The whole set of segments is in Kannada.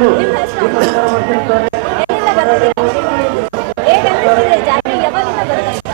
ನಿಮ್ಮ ಹೆಸರು ಎಲ್ಲಿಂದ ಬರ್ತಿದ್ದೀರಾ? ಹೇಗೆ ಅನಿಸ್ತಿದೆ ಜಾತ್ರೆ? ಯಾವಾಗಿಂದ ಬರ್ತಾ ಇದ್ದೀರಾ?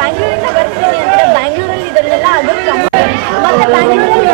ಬ್ಯಾಂಗ್ಳೂರಿಂದ ಬರ್ತೀನಿ ಅಂದ್ರೆ ಬ್ಯಾಂಗ್ಳೂರಲ್ಲಿ ಇದನ್ನೆಲ್ಲ ಆಗುತ್ತೆ ಮತ್ತೆ ಬ್ಯಾಂಗ್ಳೂರಲ್ಲಿ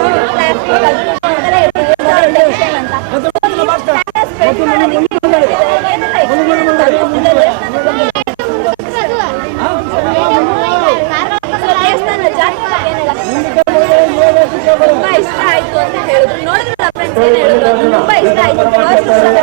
ತುಂಬಾ ಇಷ್ಟ ಆಯ್ತು ಅಂತ ಹೇಳಿದ್ರು. ನೋಡಿದ್ರಲ್ಲ ಫ್ರೆಂಡ್ಸ್ ಏನ್ ಹೇಳಿದ್ರು, ತುಂಬಾ ಇಷ್ಟ ಆಯ್ತು ಅಂತ ಹೇಳ್ತಿದ್ದಾರೆ.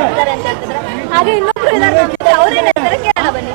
ಹಾಗೆ ಇನ್ನೊಬ್ರು ಇದಾರೆ, ಅವ್ರೇನ್ ಹೇಳ್ತಾರೆ ಕೇಳೋಣ ಬನ್ನಿ.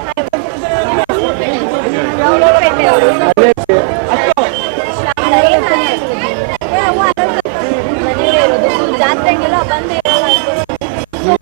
ಜಾತ್ರೆಗೆಲ್ಲ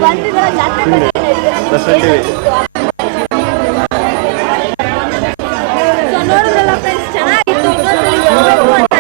ಬಂದಿರೋ ಜಾತ್ರೆ ಬಗ್ಗೆ ಏನ್ ಹೇಳ್ತೀರಾ? ಸೊ ನೋಡಿದ್ರಲ್ಲ ಫ್ರೆಂಡ್ಸ್, ಚೆನ್ನಾಗಿತ್ತು. ಇನ್ನೊಂದ್ಸಲಿ ಬರ್ಬೇಕು ಅಂತ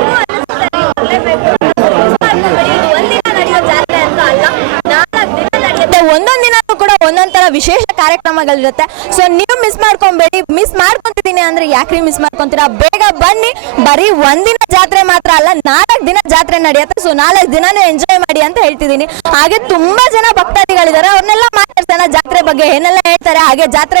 ಒಂದೊಂದ್ ದಿನ ಕೂಡ ಒಂದೊಂದ್ ತರ ವಿಶೇಷ ಕಾರ್ಯಕ್ರಮಗಳಿರುತ್ತೆ. ಸೊ ನೀವು ಮಿಸ್ ಮಾಡ್ಕೊಂಬೇಡಿ. ಮಿಸ್ ಮಾಡ್ಕೊಂತಿದ್ದೀನಿ ಅಂದ್ರೆ ಯಾಕ್ರಿ ಮಿಸ್ ಮಾಡ್ಕೊಂತೀರಾ? ಬೇಗ ಬನ್ನಿ. ಬರೀ ಒಂದಿನ ಜಾತ್ರೆ ಮಾತ್ರ ಅಲ್ಲ, 4 ದಿನ ಜಾತ್ರೆ ನಡೆಯುತ್ತೆ. ಸೊ 4 ದಿನಾನು ಎಂಜಾಯ್ ಮಾಡಿ ಅಂತ ಹೇಳ್ತಿದ್ದೀನಿ. ಹಾಗೆ ತುಂಬಾ ಜನ ಭಕ್ತಾದಿಗಳಿದ್ದಾರೆ, ಅವ್ರನ್ನೆಲ್ಲ ಮಾತಾಡ್ಸೋಣ, ಜಾತ್ರೆ ಬಗ್ಗೆ ಏನೆಲ್ಲ ಹೇಳ್ತಾರೆ, ಹಾಗೆ ಜಾತ್ರೆ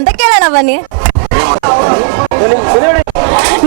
ಅಂತ ಕೇಳೋಣ ಬನ್ನಿ.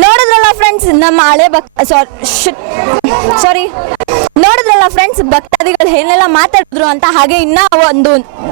ನೋಡಿದ್ರಲ್ಲ ಫ್ರೆಂಡ್ಸ್, ನಮ್ಮ ಹಳೆ ನೋಡಿದ್ರಲ್ಲ ಫ್ರೆಂಡ್ಸ್, ಭಕ್ತಾದಿಗಳು ಏನೆಲ್ಲ ಮಾತಾಡಿದ್ರು ಅಂತ. ಹಾಗೆ ಇನ್ನ ಒಂದು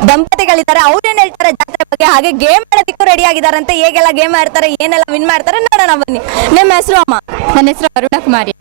ದಂಪತಿಗಳಿದ್ದಾರೆ, ಅವ್ರೇನ್ ಹೇಳ್ತಾರೆ ಜಾತ್ರೆ ಬಗ್ಗೆ. ಹಾಗೆ ಗೇಮ್ ಆಡೋದಕ್ಕೂ ರೆಡಿ ಆಗಿದಾರಂತೆ. ಹೇಗೆಲ್ಲ ಗೇಮ್ ಆಡ್ತಾರೆ, ಏನೆಲ್ಲ ವಿನ್ ಮಾಡ್ತಾರೆ ನೋಡೋಣ ಬನ್ನಿ. ನಿಮ್ಮ ಹೆಸರು ಅಮ್ಮ? ನನ್ನ ಹೆಸರು ಅರುಣ ಕುಮಾರಿ.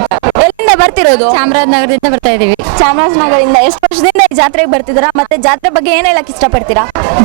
ಎಲ್ಲಿಂದ ಬರ್ತಿರೋದು? ಚಾಮರಾಜನಗರದಿಂದ ಬರ್ತಾ ಇದೀವಿ. ಚಾಮರಾಜನಗರದಿಂದ. ಎಷ್ಟು ವರ್ಷದಿಂದ ಈ ಜಾತ್ರೆಗೆ ಬರ್ತಿದ್ದೀರಾ? ಮತ್ತೆ ಜಾತ್ರೆ ಬಗ್ಗೆ ಏನ್ ಹೇಳಕ್ ಇಷ್ಟಪಡ್ತೀರಾ?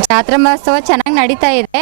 ಜಾತ್ರಾ ಮಹೋತ್ಸವ ಚೆನ್ನಾಗಿ ನಡೀತಾ ಇದೆ.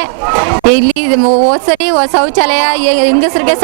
ಇಲ್ಲಿ ಹೋದ್ಸರಿ ಶೌಚಾಲಯ ಹೆಂಗಸರಿಗೆ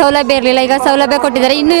ಸೌಲಭ್ಯ ಇರಲಿಲ್ಲ, ಈಗ ಸೌಲಭ್ಯ ಕೊಟ್ಟಿದ್ದಾರೆ. ಇನ್ನು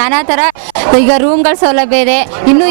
ನಾನಾ ತರ ಈಗ ರೂಮ್ಗಳ ಸೌಲಭ್ಯ ಇದೆ. ಇನ್ನು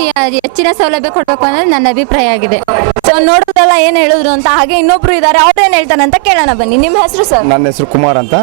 ಹೆಚ್ಚಿನ ಸೌಲಭ್ಯ ಕೊಡ್ಬೇಕು ಅನ್ನೋದು ನನ್ನ ಅಭಿಪ್ರಾಯ ಆಗಿದೆ. ಸೊ ನೋಡೋದಲ್ಲ ಏನ್ ಹೇಳಿದ್ರು ಅಂತ. ಹಾಗೆ ಇನ್ನೊಬ್ರು ಇದ್ದಾರೆ, ಅವ್ರೇನ್ ಹೇಳ್ತಾರೆ ಅಂತ ಕೇಳೋಣ ಬನ್ನಿ. ನಿಮ್ಮ ಹೆಸರು ಸರ್? ನನ್ನ ಹೆಸರು ಕುಮಾರ್ ಅಂತ.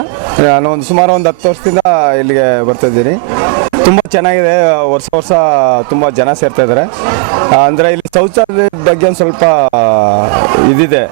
ನಾನು ಸುಮಾರು ಒಂದು 10 ವರ್ಷದಿಂದ ಇಲ್ಲಿಗೆ ಬರ್ತಾ ಇದ್ದೀನಿ. ತುಂಬ ಚೆನ್ನಾಗಿದೆ. ವರ್ಷ ತುಂಬ ಜನ ಸೇರ್ತಾ ಇದ್ದಾರೆ. ಅಂದರೆ ಇಲ್ಲಿ ಶೌಚಾಲಯದ ಬಗ್ಗೆ ಒಂದು ಸ್ವಲ್ಪ ಇದಿದೆ,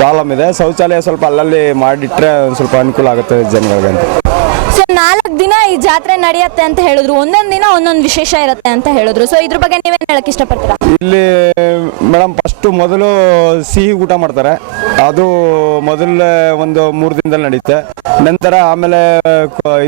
ಪ್ರಾಬ್ಲಮ್ ಇದೆ. ಶೌಚಾಲಯ ಸ್ವಲ್ಪ ಅಲ್ಲಲ್ಲಿ ಮಾಡಿಟ್ರೆ ಒಂದು ಸ್ವಲ್ಪ ಅನುಕೂಲ ಆಗುತ್ತೆ ಜನಗಳಿಗೆ ಅಂತ. ಸೊ 4 ದಿನ ಈ ಜಾತ್ರೆ ನಡೆಯುತ್ತೆ ಅಂತ ಹೇಳಿದ್ರು. ಒಂದೊಂದು ದಿನ ಒಂದೊಂದು ವಿಶೇಷ ಇರುತ್ತೆ ಅಂತ ಹೇಳಿದ್ರು. ಸೊ ಇದ್ರ ಬಗ್ಗೆ ನೀವೇನು ಹೇಳಕ್ ಇಷ್ಟಪಡ್ತೀರಾ? ಇಲ್ಲಿ ಮೇಡಮ್ ಮೊದಲು ಸಿಹಿ ಊಟ ಮಾಡ್ತಾರೆ. ಅದು ಮೊದಲೇ ಒಂದು 3 ದಿನದಲ್ಲಿ ನಡೆಯುತ್ತೆ. ನಂತರ ಆಮೇಲೆ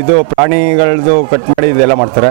ಇದು ಪ್ರಾಣಿಗಳದ್ದು ಕಟ್ ಮಾಡಿ ಇದೆಲ್ಲ ಮಾಡ್ತಾರೆ.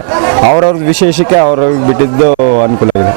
ಅವ್ರವ್ರದ್ದು ವಿಶೇಷಕ್ಕೆ ಅವ್ರಿಗೆ ಬಿಟ್ಟಿದ್ದು ಅನುಕೂಲ ಆಗಿದೆ.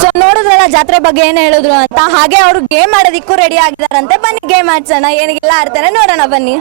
ಸೊ ನೋಡಿದ್ರಲ್ಲ ಜಾತ್ರೆ ಬಗ್ಗೆ ಏನು ಹೇಳಿದ್ರು ಅಂತ. ಹಾಗೆ ಅವರು ಗೇಮ್ ಆಡೋದಿಕ್ಕೂ ರೆಡಿ ಆಗಿದಾರಂತೆ. ಬನ್ನಿ ಗೇಮ್ ಆಡ್ಸೋಣ. ಏನಿಗೆಲ್ಲ ಆಡ್ತಾರೆ ನೋಡೋಣ ಬನ್ನಿ.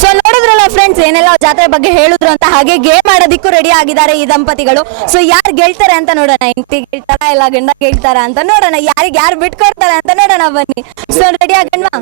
ಸೊ ನೋಡಿದ್ರಲ್ಲ ಫ್ರೆಂಡ್ಸ್, ಏನೆಲ್ಲ ಜಾತ್ರೆ ಬಗ್ಗೆ ಹೇಳಿದ್ರು ಅಂತ. ಹಾಗೆ ಗೇಮ್ ಆಡೋದಿಕ್ಕೂ ರೆಡಿ ಆಗಿದ್ದಾರೆ ಈ ದಂಪತಿಗಳು. ಸೊ ಯಾರು ಗೆಲ್ತಾರೆ ಅಂತ ನೋಡೋಣ. ಹೆಂಡತಿ ಗೆಲ್ತಾರ ಇಲ್ಲ ಗಂಡ ಗೆಲ್ತಾರ ಅಂತ ನೋಡೋಣ. ಯಾರಿಗೆ ಯಾರು ಬಿಟ್ಕೊಡ್ತಾರೆ ಅಂತ ನೋಡೋಣ ಬನ್ನಿ. ಸೊ ರೆಡಿ ಆಗಣ್ವಾ?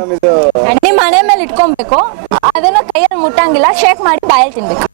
ನಿಮ್ಮ ಮನೆ ಮೇಲೆ ಇಟ್ಕೊಬೇಕು, ಅದನ್ನ ಕೈಯಲ್ಲಿ ಮುಟ್ಟಂಗಿಲ್ಲ, ಶೇಕ್ ಮಾಡಿ ಬಾಯಲ್ಲಿ ತಿನ್ಬೇಕು.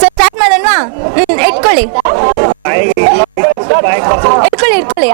ಸೊ ಸ್ಟಾರ್ಟ್ ಮಾಡೋಣವಾ? ಇಟ್ಕೊಳ್ಳಿ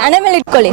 ಹಣೆ ಮೇಲೆ ಇಟ್ಕೊಳ್ಳಿ.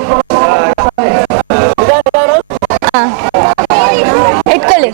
ಇಟ್ಕೊಳ್ಳಿ,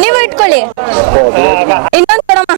ನೀವು ಇಟ್ಕೊಳ್ಳಿ. ಇನ್ನೊಂದು ಕೊಡಮ್ಮ.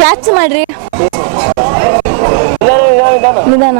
ಕ್ಯಾಚ್ ಮಾಡ್ರಿ. ನಿಧಾನ.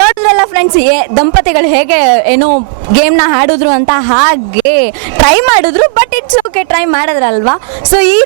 ನೋಡಿದ್ರಲ್ಲ ಫ್ರೆಂಡ್ಸ್, ದಂಪತಿಗಳು ಹೇಗೆ ಏನೋ ಗೇಮ್ನ ಆಡಿದ್ರು ಅಂತ. ಹಾಗೆ ಟ್ರೈ ಮಾಡಿದ್ರು, ಬಟ್ ಇಟ್ಸ್ ಓಕೆ, ಟ್ರೈ ಮಾಡಿದ್ರಲ್ವಾ. ಸೊ ಈ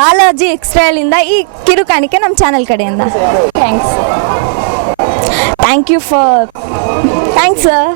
ಬಾಲಾಜಿ ಎಕ್ಸ್ಟ್ರೈಲ್ ಇಂದ ಈ ಕಿರುಕಾಣಿಕೆ ನಮ್ಮ ಚಾನೆಲ್ ಕಡೆಯಿಂದ. Thanks sir.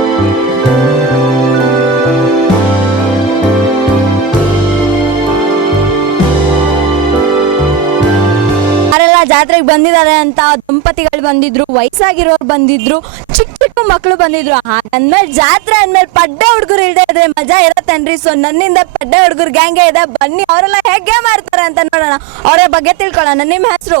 ಜಾತ್ರೆಗೆ ಬಂದಿದ್ದಾರೆ ಅಂತ ದಂಪತಿಗಳು ಬಂದಿದ್ರು, ವಯಸ್ಸಾಗಿರೋರು ಬಂದಿದ್ರು, ಚಿಕ್ಕ ಚಿಕ್ಕ ಮಕ್ಕಳು ಬಂದಿದ್ರು. ಹಾಗಂದ್ಮೇಲೆ ಜಾತ್ರೆ ಅಂದ್ಮೇಲೆ ಪಡ್ಡೆ ಹುಡುಗರು ಇಲ್ಲದೆ ಇದ್ರೆ ಮಜಾ ಇರತ್ತೇನ್ರಿ? ಸೊ ನನ್ನಿಂದ ಪಡ್ಡೆ ಹುಡುಗರು ಗ್ಯಾಂಗೆ ಇದೆ, ಬನ್ನಿ ಅವರೆಲ್ಲ ಹೇಗೆ ಮಾಡ್ತಾರೆ ಅಂತ ನೋಡೋಣ, ಅವರ ಬಗ್ಗೆ ತಿಳ್ಕೊಳ್ಳೋಣ. ನಿಮ್ಮ ಹೆಸರು?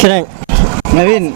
ಕಿರಣ್, ನವೀನ್,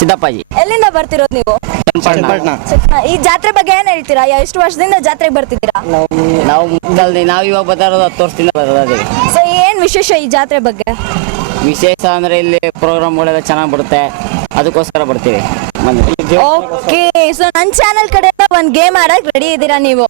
ಸಿದ್ದಪ್ಪಾಜಿ. ಎಲ್ಲಿಂದ ಬರ್ತಿರೋದು ನೀವು? ಚನ್ನಪಟ್ಟಣ. ಈ ಜಾತ್ರೆ ಬಗ್ಗೆ ಏನ್ ಹೇಳ್ತೀರಾ? ಎಷ್ಟು ವರ್ಷದಿಂದ ಜಾತ್ರೆಗೆ ಬರ್ತಿದ್ದೀರಾ? ನಾವು ಇವಾಗ ಬರ್ತಾ ಇರೋದು 10 ವರ್ಷದಿಂದ ಬರೋದೇ. ಸೊ ಏನ್ ವಿಶೇಷ ಈ ಜಾತ್ರೆ ಬಗ್ಗೆ? ವಿಶೇಷ ಅಂದ್ರೆ ಇಲ್ಲಿ ಪ್ರೋಗ್ರಾಮ್ಗಳೆಲ್ಲ ಚೆನ್ನಾಗಿ ಬರುತ್ತೆ, ಅದಕ್ಕೋಸ್ಕರ ಬರ್ತೀವಿ. ಓಕೆ, ಸೊ ನನ್ನ ಚಾನೆಲ್ ಕಡೆಯಿಂದ ಒಂದು ಗೇಮ್ ಆಡಕ್ ರೆಡಿ ಇದ್ದೀರಾ ನೀವು?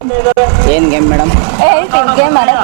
ಏನ್ ಗೇಮ್ ಮೇಡಮ್? ಹೇಳ್ತೀನಿ, ಗೇಮ್ ಆಡಕ್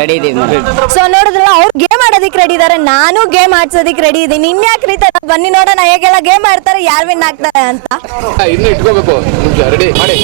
ರೆಡಿ ಇದೀವಿ. ಸೊ ನೋಡಿದ್ರಲ್ಲ, ಅವ್ರು ಗೇಮ್ ಆಡೋದಕ್ಕೆ ರೆಡಿ ಇದಾರೆ, ನಾನು ಗೇಮ್ ಆಡ್ಸೋದಕ್ಕೆ ರೆಡಿ ಇದ್ದೀನಿ. ಇನ್ಯಾಕೆ ರೀತಿ ಬನ್ನಿ ನೋಡೋಣ ಹೇಗೆಲ್ಲ ಗೇಮ್ ಆಡ್ತಾರೆ, ಯಾರು ವಿನ್ ಆಗ್ತಾರೆ ಅಂತ. ಇನ್ನು ಇಟ್ಕೋಬೇಕು, ರೆಡಿ ಮಾಡಿ,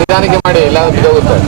ನಿಧಾನಕ್ಕೆ ಮಾಡಿ, ಇಲ್ಲ ಬಿದ್ದೋಗುತ್ತೆ.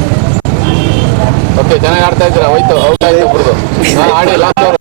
ಓಕೆ, ಚೆನ್ನಾಗಿ ಆಡ್ತಾ ಇದ್ದೀರಾ, ಹೋಯ್ತು, ಔಟ್ ಆಯ್ತು ಒಬ್ರದ್ದು. ನಾನು ಆಡಿ ಲಾಸ್ಟ್ ಅವರು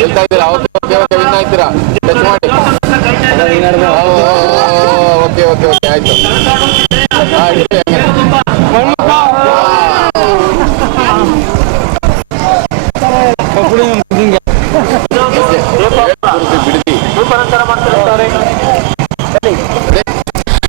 ಗೆಲ್ತಾ ಇದ್ದೀರಾ, ಓಕೆ ಓಕೆ, ವಿನ್ ಆಯ್ತೀರಾ, ಟಚ್ ಮಾಡಿ. ಓಕೆ ಓಕೆ ಓಕೆ, ಆಯ್ತು.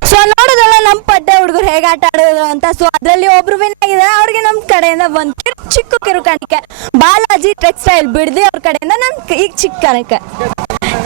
ಸೊ ನೋಡಿದ್ರಲ್ಲ ನಮ್ಮ ಪಡ್ಡೆ ಹುಡುಗರು ಹೇಗೆ ಆಟ ಆಡೋದು ಅಂತ. ಸೊ ಅದರಲ್ಲಿ ಒಬ್ರು ವಿನ್ ಆಗಿದ್ದಾರೆ, ಅವ್ರಿಗೆ ನಮ್ಮ ಕಡೆಯಿಂದ ಒಂದು ಚಿಕ್ಕ ಕಿರುಕಾಣಿಕೆ. ಬಾಲಾಜಿ ಟೆಕ್ಸ್ಟೈಲ್ ಬಿಡದಿ ಅವ್ರ ಕಡೆಯಿಂದ ನಮ್ ಈಗ ಚಿಕ್ಕ ಕಾಣಿಕೆ.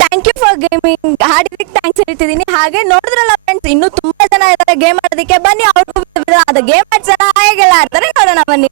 ಥ್ಯಾಂಕ್ ಯು ಫಾರ್ ಗೇಮಿಂಗ್, ಹಾಡಿದಕ್ಕೆ ಥ್ಯಾಂಕ್ಸ್ ಹೇಳ್ತಿದ್ದೀನಿ. ಹಾಗೆ ನೋಡಿದ್ರಲ್ಲ ಫ್ರೆಂಡ್ಸ್, ಇನ್ನೂ ತುಂಬಾ ಜನ ಇದ್ದಾರೆ ಗೇಮ್ ಆಡೋದಕ್ಕೆ, ಬನ್ನಿ ಅವ್ರಿಗೂ ಅದು ಗೇಮ್ ಆಡ್ಸೋಣ, ಹೇಗೆಲ್ಲ ಆಡ್ತಾರೆ ನೋಡೋಣ ಬನ್ನಿ.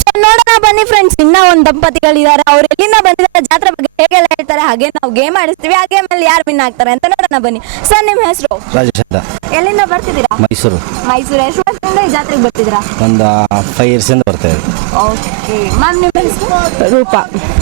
ಸೊ ನೋಡೋಣ ಬನ್ನಿ ಫ್ರೆಂಡ್ಸ್, ಇನ್ನ ಒಂದು ದಂಪತಿಗಳಿದ್ದಾರೆ, ಅವ್ರು ಎಲ್ಲಿಂದ ಬಂದಿದ್ದಾರೆ, ಜಾತ್ರೆ ಬಗ್ಗೆ ಹೇಗೆಲ್ಲ ಹೇಳ್ತಾರೆ, ಹಾಗೆ ನಾವು ಗೇಮ್ ಆಡಿಸ್ತೀವಿ. ಆ ಗೇಮ್ ಅಲ್ಲಿ ಯಾರು ವಿನ್ ಆಗ್ತಾರೆ ಅಂತ ನೋಡೋಣ ಬನ್ನಿ. ಸರ್ ನಿಮ್ಮ ಹೆಸರು? ರಾಜೇಶ್ ಅಂತ. ಎಲ್ಲಿಂದ ಬರ್ತಿದ್ದೀರಾ? ಮೈಸೂರು. ಮೈಸೂರು. ಎಷ್ಟು ವರ್ಷದಿಂದ ಈ ಜಾತ್ರೆಗೆ ಬರ್ತಿದ್ದೀರಾ? ಒಂದು 5 years ಇಂದ ಬರ್ತಾ ಇದೆ. ಓಕೆ ಮ್ಯಾಮ್, ನಿಮ್ಮ ಹೆಸರು? ರೂಪ,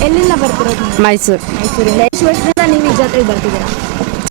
ಎಲ್ಲಿಂದ ಬರ್ತಿರೋದು? ಮೈಸೂರು. ಮೈಸೂರಿಂದ. ಎಷ್ಟು ವರ್ಷದಿಂದ ನೀವು ಈ ಜಾತ್ರೆಗೆ ಬರ್ತಿದ್ದೀರಾ?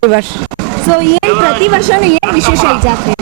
ಈ ವರ್ಷ ಸೊ ಏನು ಪ್ರತಿ ವರ್ಷನೂ ಏನು ವಿಶೇಷ ಈ ಜಾತ್ರೆ?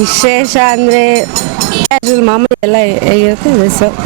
ವಿಶೇಷ ಅಂದರೆ ಕ್ಯಾಶುವಲ್ ಮಾಮೂಲಿ ಎಲ್ಲ ಹೇಗಿರುತ್ತೆ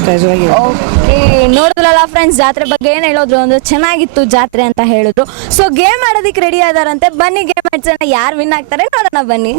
ಕ್ಯಾಶುವಲ್ ಆಗಿ. ಓಕೆ, ನೋಡಿದ್ರಲ್ಲ ಫ್ರೆಂಡ್ಸ್, ಜಾತ್ರೆ ಬಗ್ಗೆ ಏನು ಹೇಳಿದ್ರು ಅಂದ್ರೆ ಚೆನ್ನಾಗಿತ್ತು ಜಾತ್ರೆ ಅಂತ ಹೇಳಿದ್ರು. ಸೊ ಗೇಮ್ ಆಡೋದಕ್ಕೆ ರೆಡಿ ಆದಾರಂತೆ, ಬನ್ನಿ ಗೇಮ್ ಆಡ್ಸೋಣ, ಯಾರು ವಿನ್ ಆಗ್ತಾರೆ ನೋಡೋಣ ಬನ್ನಿ.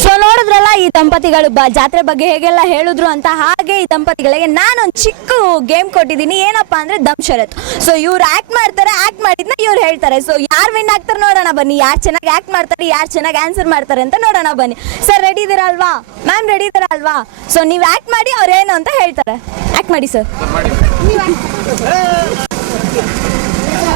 ಸೊ ನೋಡಿದ್ರಲ್ಲ, ಈ ದಂಪತಿಗಳು ಜಾತ್ರೆ ಬಗ್ಗೆ ಹೇಗೆಲ್ಲ ಹೇಳಿದ್ರು ಅಂತ. ಹಾಗೆ ಈ ದಂಪತಿಗಳಿಗೆ ನಾನೊಂದು ಚಿಕ್ಕ ಗೇಮ್ ಕೊಟ್ಟಿದ್ದೀನಿ, ಏನಪ್ಪಾ ಅಂದ್ರೆ ದಮ್ ಶರತ್. ಸೊ ಇವ್ರು ಆಕ್ಟ್ ಮಾಡ್ತಾರೆ, ಆಕ್ಟ್ ಮಾಡಿದ್ನ ಇವ್ರು ಹೇಳ್ತಾರೆ. ಸೊ ಯಾರು ವಿನ್ ಆಗ್ತಾರೆ ನೋಡೋಣ ಬನ್ನಿ, ಯಾರು ಚೆನ್ನಾಗಿ ಆಕ್ಟ್ ಮಾಡ್ತಾರೆ, ಯಾರು ಚೆನ್ನಾಗಿ ಆನ್ಸರ್ ಮಾಡ್ತಾರೆ ಅಂತ ನೋಡೋಣ ಬನ್ನಿ. ಸರ್ ರೆಡಿ ಇದ್ದೀರಾ ಅಲ್ವಾ? ಮ್ಯಾಮ್ ರೆಡಿ ಇದ್ದೀರಾ ಅಲ್ವಾ? ಸೊ ನೀವು ಆಕ್ಟ್ ಮಾಡಿ, ಅವ್ರು ಏನು ಅಂತ ಹೇಳ್ತಾರೆ. ಆಕ್ಟ್ ಮಾಡಿ ಸರ್.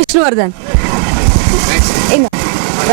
ವಿಷ್ಣುವರ್ಧನ್, ಇನ್ನು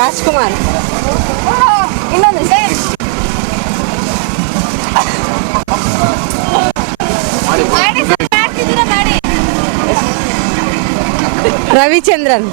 ರಾಜ್ಕುಮಾರ್, ಇನ್ನೊಂದು ರವಿಚಂದ್ರನ್.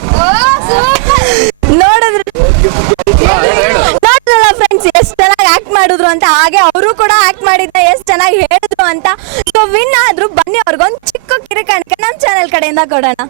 ನೋಡಿದ್ರಲ್ಲ ಫ್ರೆಂಡ್ಸ್, ಎಷ್ಟು ಚೆನ್ನಾಗಿ ಆಕ್ಟ್ ಮಾಡಿದ್ರು ಅಂತ. ಹಾಗೆ ಅವರು ಕೂಡ ಆಕ್ಟ್ ಮಾಡಿದ್ದ ಎಷ್ಟು ಚೆನ್ನಾಗಿ ಹೇಳಿದ್ರು ಅಂತ. ಸೊ ವಿನ್ ಆದ್ರು, ಬನ್ನಿ ಅವ್ರಿಗೊಂದು ಚಿಕ್ಕ ಕಿರುಕಾಣಿಕೆ ನಮ್ಮ ಚಾನೆಲ್ ಕಡೆಯಿಂದ ಕೊಡೋಣ.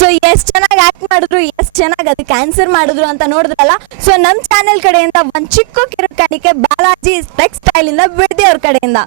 ಸೊ ಎಷ್ಟು ಚೆನ್ನಾಗಿ ಆಕ್ಟ್ ಮಾಡಿದ್ರು, ಎಷ್ಟು ಚೆನ್ನಾಗಿ ಅದಕ್ಕೆ ಆನ್ಸರ್ ಮಾಡಿದ್ರು ಅಂತ ನೋಡಿದ್ರಲ್ಲ. ಸೊ ನಮ್ಮ ಚಾನೆಲ್ ಕಡೆಯಿಂದ ಒಂದು ಚಿಕ್ಕ ಕಿರುಕಾಣಿಕೆ ಬಾಲಾಜಿ ಟೆಕ್ಸ್ಟೈಲ್ ಇಂದ ಬಿಡದಿ ಅವ್ರ ಕಡೆಯಿಂದ.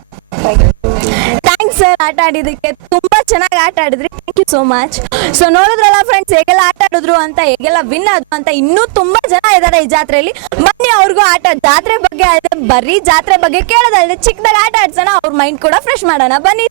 ಥ್ಯಾಂಕ್ಸ್ ಸರ್, ಆಟ ಆಡಿದ್ದಕ್ಕೆ ತುಂಬಾ ಚೆನ್ನಾಗಿ ಆಟ ಆಡಿದ್ರಿ, thank you so much. So ನೋಡಿದ್ರಲ್ಲ ಫ್ರೆಂಡ್ಸ್, ಹೇಗೆಲ್ಲ ಆಟ ಆಡಿದ್ರು ಅಂತ, ಹೇಗೆಲ್ಲ ವಿನ್ ಆದ್ರು ಅಂತ. ಇನ್ನೂ ತುಂಬಾ ಜನ ಇದ್ದಾರೆ ಈ ಜಾತ್ರೆಯಲ್ಲಿ, ಬನ್ನಿ ಅವ್ರಿಗೂ ಆಟ. ಜಾತ್ರೆ ಬಗ್ಗೆ ಬರೀ ಜಾತ್ರೆ ಬಗ್ಗೆ ಕೇಳೋದಲ್ಲದೆ ಚಿಕ್ಕದಾಗಿ ಆಟ ಆಡ್ಸೋಣ, ಅವ್ರ ಮೈಂಡ್ ಕೂಡ ಫ್ರೆಶ್ ಮಾಡೋಣ ಬನ್ನಿ.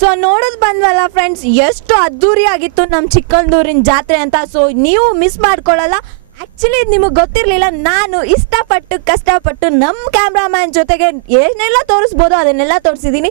ಸೊ ನೋಡೋದು ಬಂದ್ವಲ್ಲ ಫ್ರೆಂಡ್ಸ್, ಎಷ್ಟು ಅದ್ದೂರಿ ಆಗಿತ್ತು ನಮ್ಮ ಚಿಕ್ಕಂದೂರಿನ ಜಾತ್ರೆ ಅಂತ. ಸೊ ನೀವು ಮಿಸ್ ಮಾಡ್ಕೊಳ್ಳಲ್ಲ. ಆ್ಯಕ್ಚುಲಿ ನಿಮಗೆ ಗೊತ್ತಿರಲಿಲ್ಲ, ನಾನು ಇಷ್ಟಪಟ್ಟು ಕಷ್ಟಪಟ್ಟು ನಮ್ಮ ಕ್ಯಾಮ್ರಾಮ್ಯಾನ್ ಜೊತೆಗೆ ಏನೆಲ್ಲ ತೋರಿಸ್ಬೋದು ಅದನ್ನೆಲ್ಲ ತೋರಿಸಿದ್ದೀನಿ.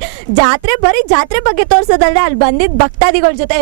ಬರೀ ಜಾತ್ರೆ ಬಗ್ಗೆ ತೋರಿಸೋದಲ್ಲದೆ ಅಲ್ಲಿ ಬಂದಿದ್ದ ಭಕ್ತಾದಿಗಳ ಜೊತೆ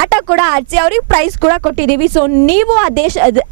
ಆಟ ಕೂಡ ಆಡಿಸಿ ಅವ್ರಿಗೆ ಪ್ರೈಸ್ ಕೂಡ ಕೊಟ್ಟಿದ್ದೀವಿ. ಸೊ ನೀವು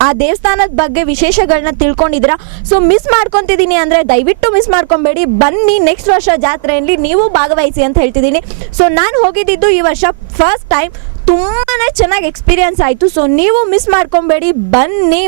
ಆ ದೇವಸ್ಥಾನದ ಬಗ್ಗೆ ವಿಶೇಷಗಳನ್ನ ತಿಳ್ಕೊಂಡಿದ್ದೀರಾ. ಸೊ ಮಿಸ್ ಮಾಡ್ಕೊತಿದ್ದೀನಿ ಅಂದರೆ ದಯವಿಟ್ಟು ಮಿಸ್ ಮಾಡ್ಕೊಬೇಡಿ, ಬನ್ನಿ ನೆಕ್ಸ್ಟ್ ವರ್ಷ ಜಾತ್ರೆಯಲ್ಲಿ ನೀವು ಭಾಗವಹಿಸಿ ಅಂತ ಹೇಳ್ತಿದ್ದೀನಿ. ಸೊ ನಾನು ಹೋಗಿದ್ದಿದ್ದು ಈ ವರ್ಷ ಫಸ್ಟ್ ಟೈಮ್, ತುಂಬಾ ಚೆನ್ನಾಗಿ ಎಕ್ಸ್ಪೀರಿಯನ್ಸ್ ಆಯಿತು. ಸೊ ನೀವು ಮಿಸ್ ಮಾಡ್ಕೊಬೇಡಿ, ಬನ್ನಿ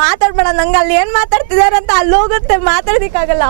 ಮಾತಾಡ್ಬೇಡ, ನಂಗೆ ಅಲ್ಲಿ ಏನು ಮಾತಾಡ್ತಿದ್ದಾರೆ ಅಂತ ಅಲ್ಲಿ ಹೋಗುತ್ತೆ, ಮಾತಾಡೋದಕ್ಕಾಗಲ್ಲ.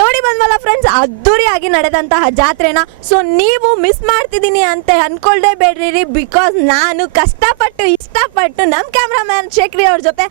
ನೋಡಿ ಬಂದ್ವಲ್ಲ ಫ್ರೆಂಡ್ಸ್, ಅದ್ದೂರಿಯಾಗಿ ನಡೆದಂತಹ ಜಾತ್ರೆನ. ಸೊ ನೀವು ಮಿಸ್ ಮಾಡ್ತಿದ್ದೀನಿ ಅಂತ ಅನ್ಕೊಳ್ದೇ ಬೇಡ್ರಿ, ಬಿಕಾಸ್ ನಾನು ಕಷ್ಟಪಟ್ಟು ಇಷ್ಟಪಟ್ಟು ನಮ್ಮ ಕ್ಯಾಮ್ರಾಮ್ಯಾನ್ ಶೇಖ್ರಿ ಅವ್ರ ಜೊತೆ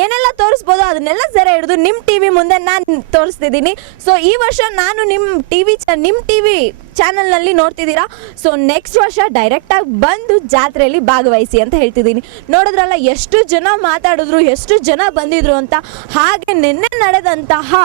ಏನೆಲ್ಲ ತೋರಿಸ್ಬೋದು ಅದನ್ನೆಲ್ಲ ಸೆರೆ ಹಿಡಿದು ನಿಮ್ಮ ಟಿವಿ ಮುಂದೆ ನಾನು ತೋರಿಸ್ತಿದ್ದೀನಿ. ಸೊ ಈ ವರ್ಷ ನಾನು ನಿಮ್ಮ ಟಿವಿ ಚಾನಲ್ನಲ್ಲಿ ನೋಡ್ತಿದ್ದೀರಾ. ಸೊ ನೆಕ್ಸ್ಟ್ ವರ್ಷ ಡೈರೆಕ್ಟಾಗಿ ಬಂದು ಜಾತ್ರೆಯಲ್ಲಿ ಭಾಗವಹಿಸಿ ಅಂತ ಹೇಳ್ತಿದ್ದೀನಿ. ನೋಡಿದ್ರಲ್ಲ ಎಷ್ಟು ಜನ ಮಾತಾಡಿದ್ರು, ಎಷ್ಟು ಜನ ಬಂದಿದ್ರು ಅಂತ. ಹಾಗೆ ನಿನ್ನೆ ನಡೆದಂತಹ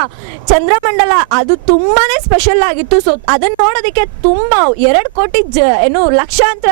ಚಂದ್ರಮಂಡಲ ಅದು ತುಂಬಾ ಸ್ಪೆಷಲ್ ಆಗಿತ್ತು. ಸೊ ಅದನ್ನು ನೋಡೋದಕ್ಕೆ ತುಂಬ 2 ಕೋಟಿ ಲಕ್ಷಾಂತರ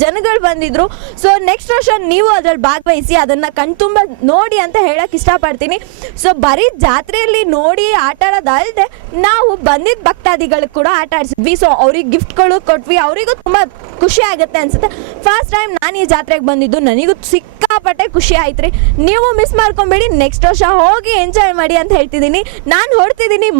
ಜನಗಳು ಬಂದಿದ್ರು. ಸೊ ನೆಕ್ಸ್ಟ್ ವರ್ಷ ನೀವು ಅದ್ರಲ್ಲಿ ಭಾಗವಹಿಸಿ ಅದನ್ನು ಕಣ್ತುಂಬ ನೋಡಿ ಅಂತ ಹೇಳಕ್ಕೆ ಇಷ್ಟಪಡ್ತೀನಿ. ಸೊ ಬರೀ ಜಾತ್ರೆಯಲ್ಲಿ ನೋಡಿ ಆಟ ಆಡೋದಲ್ಲದೆ ನಾವು ಬಂದಿದ್ದ ಭಕ್ತಾದಿಗಳಿಗೆ ಕೂಡ ಆಟ ಆಡಿಸಿದ್ವಿ. ಸೊ ಅವ್ರಿಗೆ ಗಿಫ್ಟ್ಗಳು ಕೊಟ್ವಿ, ಅವರಿಗೂ ತುಂಬ ಖುಷಿ ಆಗುತ್ತೆ ಅನ್ಸುತ್ತೆ. ಫಸ್ಟ್ ಟೈಮ್ ನಾನು ಈ ಜಾತ್ರೆಗೆ ಬಂದಿದ್ದು, ನನಗೂ ಸಿಕ್ಕಾಪಟ್ಟೆ ಖುಷಿ ಆಯ್ತು ರೀ. ನೀವು ಮಿಸ್ ಮಾಡ್ಕೊಂಬೇಡಿ, ನೆಕ್ಸ್ಟ್ ವರ್ಷ ಹೋಗಿ ಎಂಜಾಯ್ ಮಾಡಿ ಅಂತ ಹೇಳ್ತಿದ್ದೀನಿ. ನಾನು ಹೊರಡ್ತಿದ್ದೀನಿ,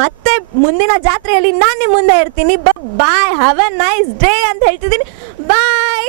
ಮತ್ತೆ ಮುಂದಿನ ಜಾತ್ರೆಯಲ್ಲಿ ನಾನು ನಿಮ್ಮ ಮುಂದೆ ಇರ್ತೀನಿ. ಬಾಯ್, ಹ್ಯಾವ್ ಅ ನೈಸ್ ಡೇ ಅಂತ ಹೇಳ್ತಿದ್ದೀನಿ. ಬಾಯ್.